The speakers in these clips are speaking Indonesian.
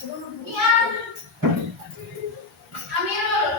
Nian, Amirul,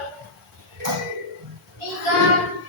Nizam,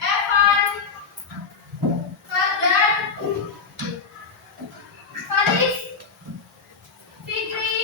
Evan, Fardan, Faris, Fikri,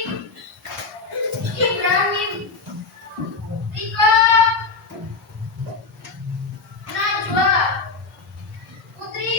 Ibrahim, Riko, Najwa, Putri,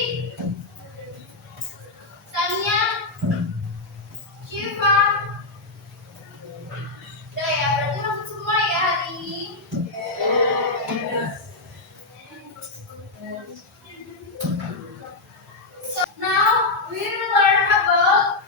Tania, Syifa. Udah ya, berarti masuk semua ya hari ini. So now we will learn about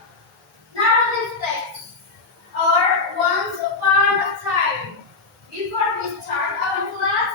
narrative text or once upon a time. Before we start our class,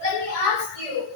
let me ask you,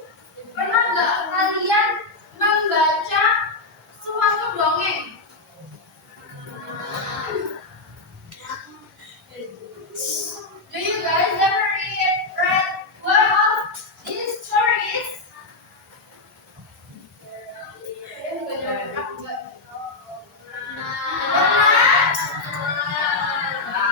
pernah nggak kalian membaca suatu dongeng? Do you guys ever read one of these stories?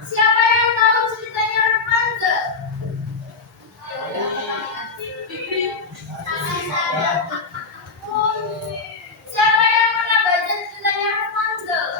Siapa yang tahu ceritanya Rapunzel? Siapa yang pernah baca ceritanya Rapunzel?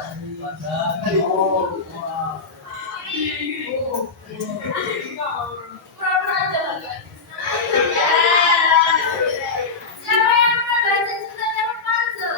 Pura-pura aja lah, guys. Siapa yang pernah baca ceritanya Rapunzel?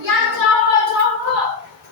Yang cowok-cowok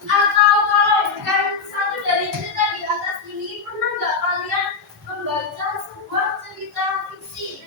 atau kalau bukan satu dari cerita di atas ini, pernah nggak kalian membaca sebuah cerita fiksi?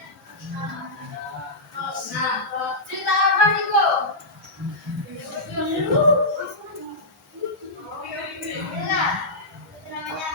Nah, cerita apa nih, Ko? Benar. Itu namanya.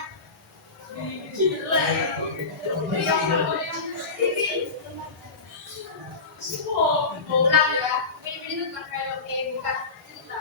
Ulang ya. Ini itu bukan film, bukan cerita.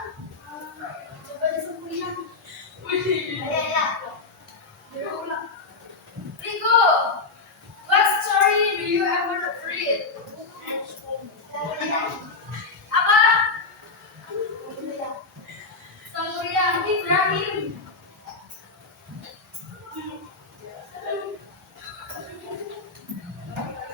Coba disembunyikan. Ya. Ulang. Rico, what story do you ever read? Apa? Samurian Ibrahim.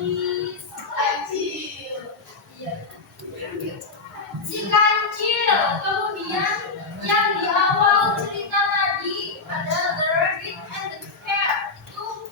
is kancil. Iya. Si kancil. Kemudian yang di awal cerita tadi ada the rabbit and the cat. Itu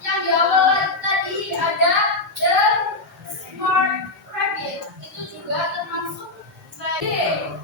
yang di awal tadi ada the smart rabbit. Itu juga termasuk baik.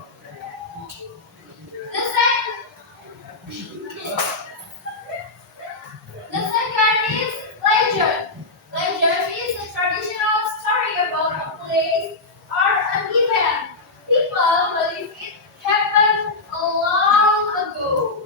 The second is legend. Legend is a traditional story about a place or an event. People believe it happened a long ago.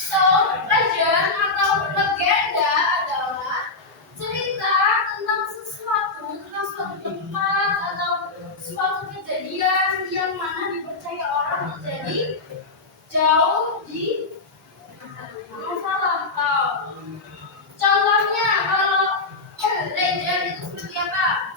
So, legend atau legenda adalah cerita tentang sesuatu, tentang suatu tempat atau suatu kejadian yang mana dipercaya orang terjadi jauh di masa lampau. Contohnya kalau legend itu seperti apa?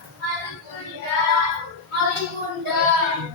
Maling kundang,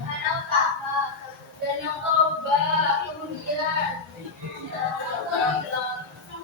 Danau Toba, kemudian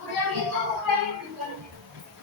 yang itu bukan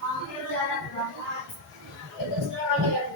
hampir jarak banget. Itu sudah kalian.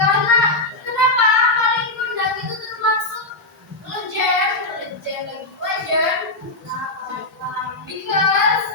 Karena kenapa maling kundang itu termasuk legend? Because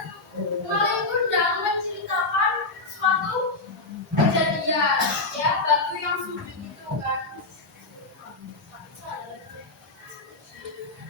maling kundang menceritakan suatu kejadian, ya, batu yang sujud itu kan.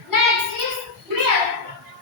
Next is myth,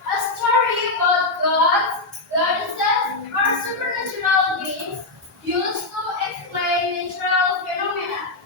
a story about gods, goddesses, or supernatural beings used to explain natural phenomena.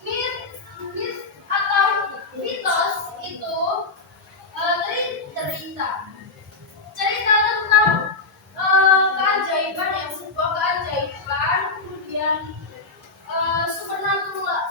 Myth atau mitos itu cerita tentang keajaiban, ya, sebuah keajaiban, kemudian supernatural.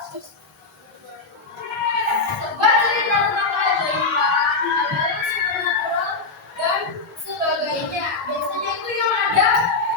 Sebuah cerita tentang keajaiban, ada supernatural dan sebagainya. Biasanya itu yang ada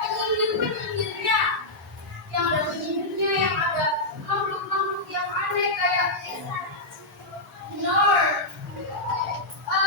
penyihir-penyihirnya, yang ada makhluk-makhluk yang aneh kayak Nor.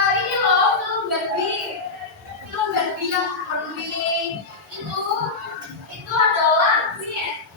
Ini loh film Barbie yang remake itu adalah myth.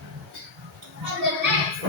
And the next,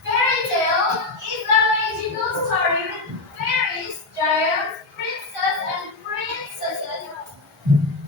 fairy tale is a magical story with fairies, giants, princes, and princesses.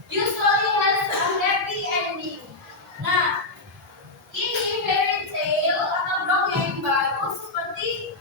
Usually has a happy ending. Nah, ini fairy tale atau dongeng baru seperti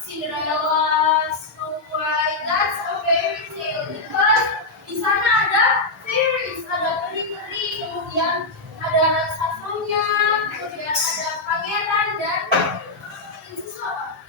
Cinderella, Snow White. That's a fairy tale because di sana ada fairies, ada peri-peri, kemudian ada raksasanya, kemudian ada pangeran dan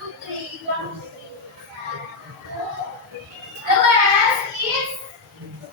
putri. The last is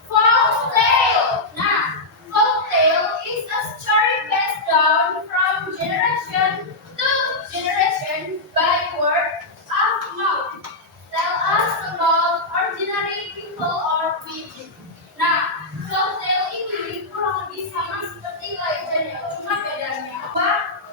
folk tale. Nah, folk tale is a story passed down from generation to generation by word of mouth. Tell us about ordinary people or people. Nah, folk tale ini kurang lebih sama seperti legend, ya, cuma bedanya apa?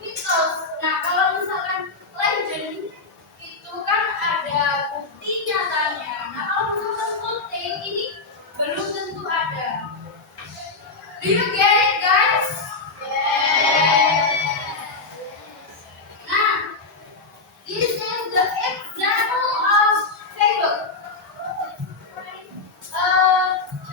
Mitos. Nah, kalau misalkan legend itu kan ada bukti nyatanya. Nah, kalau misalkan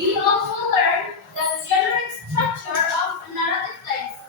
We also learn the generic structure of narrative text,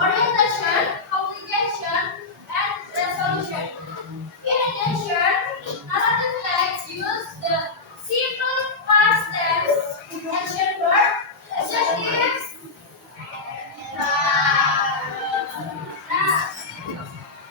orientation, complication, and resolution. In addition, narrative text use the simple past tense, action verb, adjectives.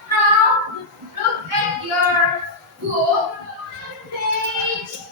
Now, look at your book, page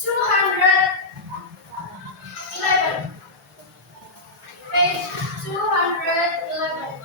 211. Page 211.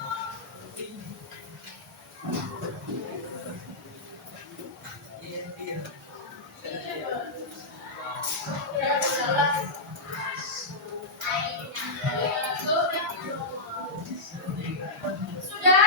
Sudah?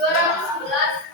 211.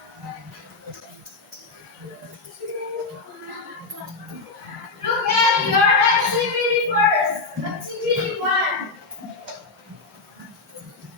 Look at your activity first. Activity 1.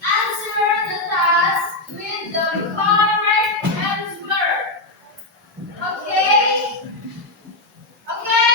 Answer the task with the correct answer. Okay? Okay?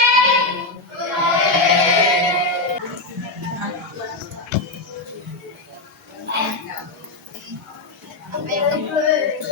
Very good.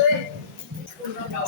Sudah?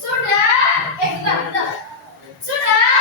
Sudah. Sudah?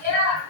Yeah.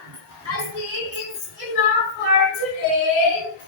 I think it's enough for today.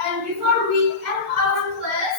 And before we end our class,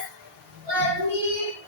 let me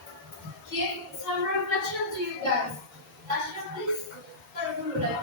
give some reflection to you guys. Tasha, please. Taruh dulu deh.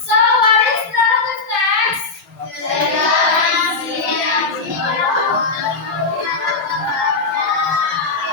So, what is narrative text?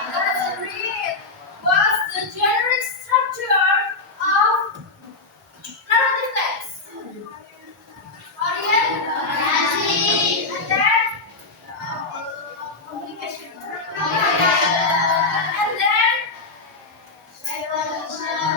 Let's read. What's the generic structure of narrative text? Orient, and then communication. And then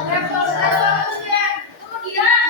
resolution. Kemudian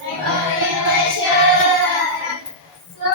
reorientation. So,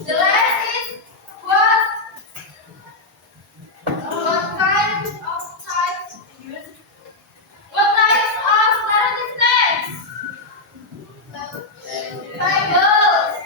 the last is what kind of types use? What types of narrative text? Bibles.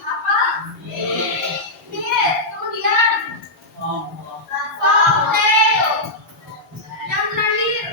Apa? Myth. Kemudian folktale. Yang terakhir.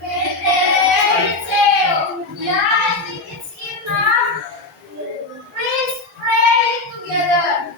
Fairy tale. Yeah, I think it's enough. Please pray together.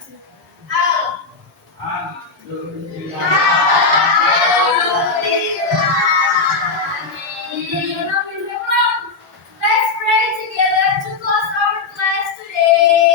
Al. Let's pray together to close our class today.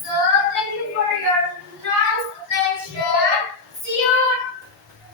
So thank you for your nice attention. See you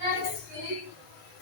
next week.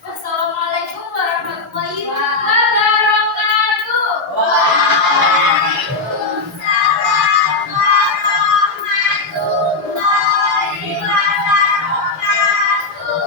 Wassalamualaikum warahmatullahi wabarakatuh. Waalaikumsalam warahmatullahi wabarakatuh.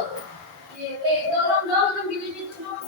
Tolong dong ambilin itu dong.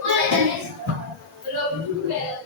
Mulai dari belum bel.